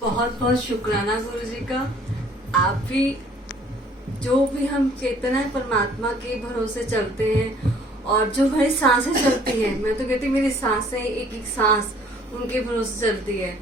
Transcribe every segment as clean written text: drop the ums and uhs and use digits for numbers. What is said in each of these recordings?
बहुत बहुत शुक्राना गुरु जी का। आप भी जो भी हम चेतना है परमात्मा के भरोसे चलते हैं और जो हमारी सांसें चलती हैं, मैं तो कहती हूँ मेरी सांसें एक एक सांस उनके भरोसे चलती है।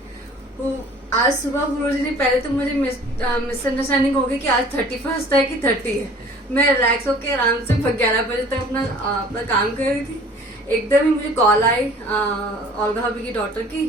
वो आज सुबह गुरुजी ने पहले तो मुझे मिसअंडरस्टैंडिंग हो गई कि आज 31 है कि 30 है। मैं रिलैक्स होकर आराम से 11 बजे तक अपना काम कर रही थी। एकदम ही मुझे कॉल आई ओल्गा भाभी की डॉटर की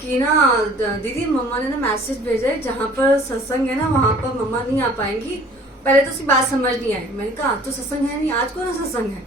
कि ना दीदी मम्मा ने ना मैसेज भेजा है, जहाँ पर सत्संग है ना वहाँ पर मम्मा नहीं आ पाएंगी। पहले तो उसकी बात समझ नहीं आई। मैंने कहा तो सत्संग है नहीं, आज कौन सा सत्संग है?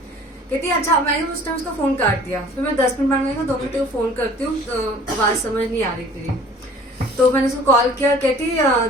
कहती है अच्छा। मैंने उस टाइम उसका फोन काट दिया। फिर मैं 10 मिनट बाद में 2 मिनट को फोन करती हूँ तो आवाज समझ नहीं आ रही थी। तो मैंने उसको कॉल किया। कहती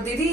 दीदी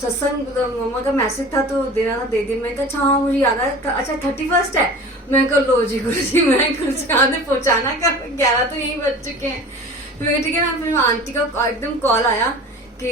सत्संग मम्मा का मैसेज था तो देना था, दे दी। मैंने कहा अच्छा हाँ मुझे याद है। अच्छा 31 है। मैं कहा लो जी गुरु जी मैं कुछ याद पहुंचाना कर 11 तो यही बज चुके हैं। फिर ठीक है ना। फिर आंटी का एकदम कॉल आया कि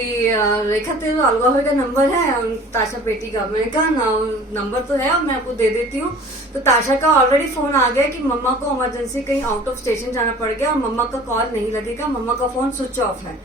रेखा तेरे अलगा भाई का नंबर है और ताशा बेटी का। मैंने कहा नंबर तो है और मैं आपको दे देती हूँ। तो ताशा का ऑलरेडी फोन आ गया कि मम्मा को इमरजेंसी कहीं आउट ऑफ स्टेशन जाना पड़ गया और मम्मा का कॉल नहीं लगेगा, मम्मा का फोन स्विच ऑफ है।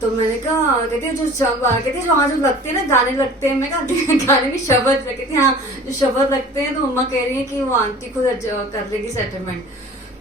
तो मैंने कहा कहती है जो वहाँ जो लगते हैं ना गाने लगते हैं। मैं कहा गाने भी शब्द कहती हाँ जो शब्द लगते हैं। तो मम्मा कह रही है कि वो आंटी खुद कर लेगी सेटलमेंट।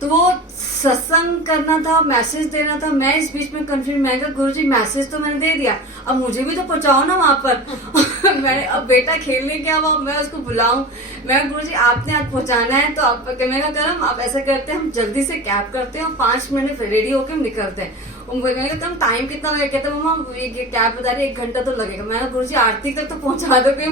तो वो सत्संग करना था, मैसेज देना था। मैं इस बीच में कंफ्यूज। मैं कहा गुरुजी मैसेज तो मैंने दे दिया, अब मुझे भी तो पहुंचाओ ना वहां पर। मैंने अब बेटा खेलने गया वहां, मैं उसको बुलाऊं। मैं गुरुजी आपने आज पहुंचाना है तो आप मैं कहा करम आप ऐसा करते हैं हम जल्दी से कैब करते हैं और 5 मिनट रेडी होकर हम निकलते हैं। तुम टाइम कितना लगेगा? कहते मम्मा ये कैब बता रही 1 घंटा तो लगेगा। मैं गुरुजी आरती तक तो पहुंचा दो,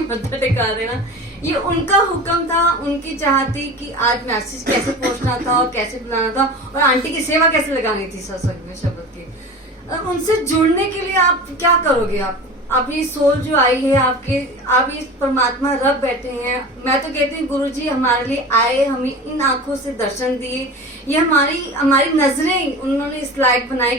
मत्था टिका देना। ये उनका हुक्म था, उनकी चाह थी कि आज मैसेज कैसे पहुंचना था और कैसे बुलाना था और आंटी की सेवा कैसे लगानी थी सत्संग में शब्द की। उनसे जुड़ने के लिए आप क्या करोगे? आप ये सोल जो आई है आपके, आप ये परमात्मा रब बैठे हैं। मैं तो कहती हूँ गुरुजी हमारे लिए आए, हमें इन आंखों से दर्शन दिए। ये हमारी नजरें उन्होंने इस लायक बनाई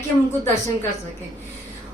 कि हम उनको दर्शन कर सके।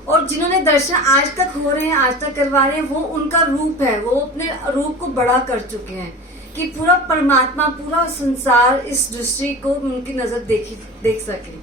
और जिन्होंने दर्शन आज तक हो रहे हैं, आज तक करवा रहे हैं, वो उनका रूप है। वो अपने रूप को बड़ा कर चुके हैं कि पूरा परमात्मा, पूरा संसार इस दृष्टि को उनकी नजर देख सके।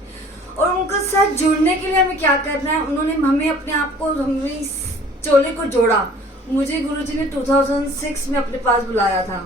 और उनके साथ जुड़ने के लिए हमें क्या करना है? उन्होंने हमें अपने आप को, हमें इस चोले को जोड़ा। मुझे गुरुजी ने 2006 में अपने पास बुलाया था।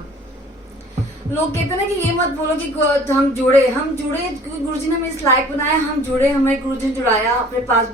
लोग कहते ना कि ये मत बोलो कि हम जुड़े क्योंकि गुरुजी ने हमें इस लायक बनाया। हम जुड़े, हमें गुरुजी ने जुड़ाया, अपने पास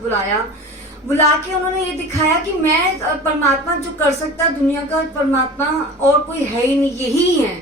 बुला के उन्होंने ये दिखाया कि मैं परमात्मा जो कर सकता है दुनिया का परमात्मा और कोई है ही नहीं, यही है।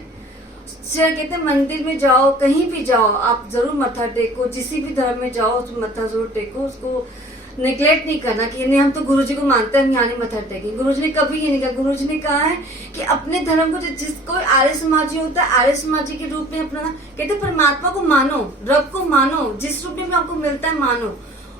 कहते मंदिर में जाओ, कहीं भी जाओ, आप जरूर मत्था टेको। जिस भी धर्म में जाओ तो मत्था जरूर टेको। उसको निगलेक्ट नहीं करना कि नहीं हम तो गुरुजी को मानते हैं, हम यहाँ नहीं मत्था टेकेंगे। गुरुजी ने कभी ये नहीं कहा। गुरुजी ने कहा है कि अपने धर्म को जिसको आर्य समाजी होता है आर्य समाजी के रूप में अपनाना। कहते परमात्मा को मानो, रब को मानो, जिस रूप में आपको मिलता है मानो।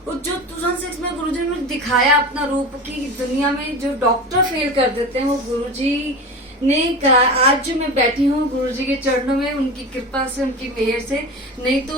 जो 2006 में गुरुजी ने मुझे दिखाया अपना रूप की दुनिया में जो डॉक्टर फेल कर देते हैं वो गुरुजी ने कहा। आज जो मैं बैठी हूँ गुरुजी के चरणों में, उनकी कृपा से, उनकी मेहर से। नहीं तो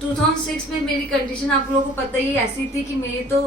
2006 में मेरी कंडीशन आप लोगों को पता ही ऐसी थी कि मेरी तो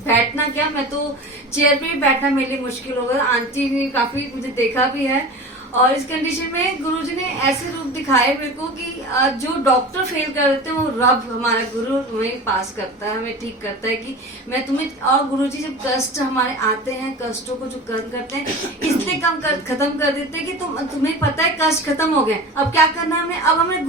बैठना क्या, मैं तो चेयर पे भी बैठना मेरे लिए मुश्किल होगा। आंटी ने काफी मुझे देखा भी है। और इस कंडीशन में गुरुजी ने ऐसे रूप दिखाए मेरे को कि जो डॉक्टर फेल कर देते हैं वो रब हमारा गुरु हमें पास करता है, हमें ठीक करता है कि मैं तुम्हें। और गुरुजी जब कष्ट हमारे आते हैं, कष्टों को जो कम करते हैं इसलिए खत्म कर देते हैं कि तुम्हें पता है कष्ट खत्म हो गए, अब क्या करना है हमें? अब हमें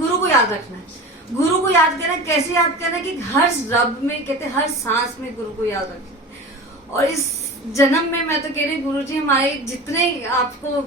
गुरु को याद रखना है। गुरु को याद करना कैसे याद करना है कि हर रब में कहते हर सांस में गुरु को याद रखें। और इस जन्म में मैं तो कह रही गुरुजी हमारे जितने आपको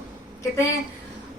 कहते हैं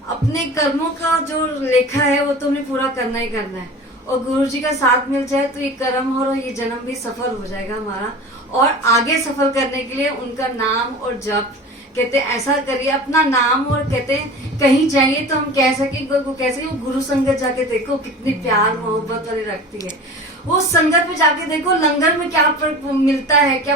अपने कर्मों का जो लेखा है वो तो हमें पूरा करना ही करना है। और गुरुजी का साथ मिल जाए तो ये कर्म और ये जन्म भी सफल हो जाएगा हमारा। और आगे सफल करने के लिए उनका नाम और जप कहते ऐसा करिए अपना नाम। और कहते कहीं जाइए तो हम कह सके वो गुरु संगत जाके देखो कितनी प्यार मोहब्बत वाली रखती है। वो संगत में जाके देखो लंगर में क्या मिलता है, क्या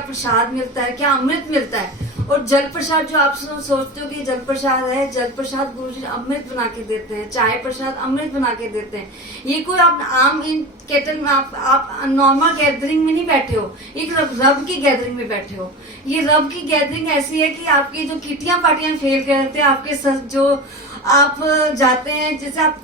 प्रसाद मिलता है, क्या अमृत मिलता है। और जल प्रसाद जो आप सोचते हो कि जल प्रसाद है, जल प्रसाद गुरुजी अमृत बना के देते हैं। चाय प्रसाद अमृत बना के देते हैं। ये कोई आप आम इन केटल में आप नॉर्मल गैदरिंग में नहीं बैठे हो, एक रब की गैदरिंग में बैठे हो। ये रब की गैदरिंग ऐसी है कि आपकी जो किटियां पार्टियां फेल कर देते हैं, आपके जो आप जाते हैं, जैसे आप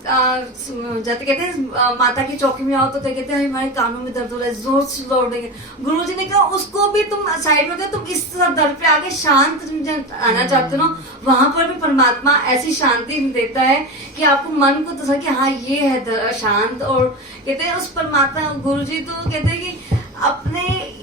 जाते कहते हैं माता की चौकी में आओ तो कहते हैं हमारे कानों में दर्द हो रहा है, जोर से दौड़ेंगे। गुरुजी ने कहा उसको भी तुम साइड में होते हो, तुम इस दर पे आके शांत आना चाहते हो ना, वहां पर भी परमात्मा ऐसी शांति देता है कि आपको मन को तो कि हाँ ये है शांत। और कहते हैं उस परमात्मा गुरुजी तो कहते हैं कि अपने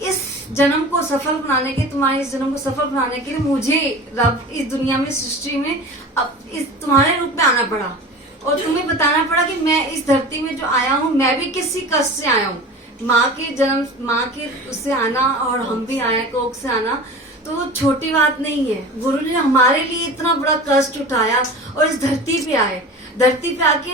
इस जन्म को सफल बनाने के, तुम्हारे इस जन्म को सफल बनाने के लिए मुझे रब इस दुनिया में, सृष्टि में अब इस तुम्हारे रूप में आना पड़ा और तुम्हें बताना पड़ा कि मैं इस धरती में जो आया हूँ मैं भी किसी कष्ट से आया हूँ। माँ के जन्म, माँ के उससे आना और हम भी आए कोख से आना तो छोटी बात नहीं है। गुरु ने हमारे लिए इतना बड़ा कष्ट उठाया और इस धरती पे आए, धरती पे आके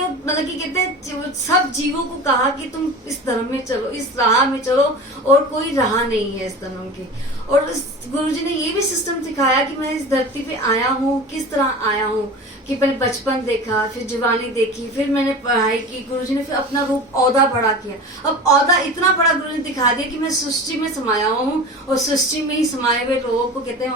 मतलब कि कहते हैं सब जीवों को कहा कि तुम इस धर्म में चलो, इस राह में चलो और कोई राह नहीं है इस धर्म की। और गुरुजी ने ये भी सिस्टम सिखाया कि मैं इस धरती पे आया हूँ, किस तरह आया हूँ कि पहले बचपन देखा, फिर जवानी देखी, फिर मैंने पढ़ाई की। गुरुजी ने फिर अपना रूप औदा बड़ा किया। अब औदा इतना बड़ा गुरु ने दिखा दिया कि मैं सृष्टि में समाया हूँ और सृष्टि में ही समाये हुए लोगों को कहते हैं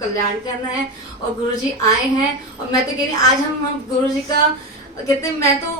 कल्याण करना है। और गुरुजी आए हैं और मैं तो कह रही आज हम गुरुजी का कहते हैं मैं तो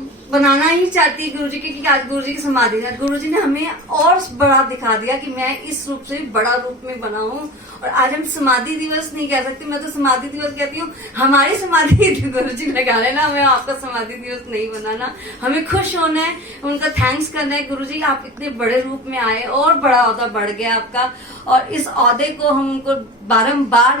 बनाना ही चाहती गुरुजी के, क्योंकि आज गुरुजी की समाधि है। गुरुजी ने हमें और बड़ा दिखा दिया कि मैं इस रूप से बड़ा रूप में बना हूँ। और आज हम समाधि दिवस नहीं कह सकते, मैं तो समाधि दिवस कहती हूँ हमारी समाधि गुरुजी लगा लेना, हमें आपका समाधि दिवस नहीं बनाना। हमें खुश होना है, उनका थैंक्स करना है गुरुजी आप इतने बड़े रूप में आए और बड़ा औहदा बढ़ गया आपका। और इस औहदे को हम उनको बारंबार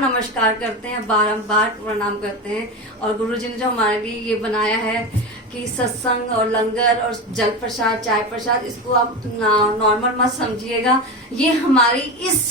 नमस्कार करते हैं, बारंबार प्रणाम करते हैं। और गुरुजी ने जो हमारे लिए ये बनाया है कि सत्संग और लंगर और जल प्रसाद, चाय प्रसाद, इसको आप नॉर्मल मत समझिएगा। ये हमारी इस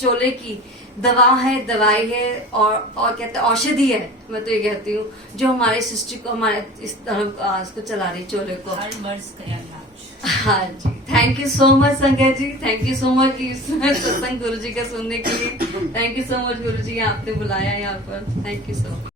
चोले की दवा है, दवाई है और कहते हैं औषधि है। मैं तो ये कहती हूँ जो हमारी सृष्टि को, हमारे इस धर्म को चला रही, चोले को। हर मर्ज का इलाज। हाँ जी, thank you so much Sanjay ji, thank you so much Satsang Guru जी का सुनने के लिए। थैंक यू सो मच गुरु जी, आपने बुलाया यहाँ पर। Thank you so much.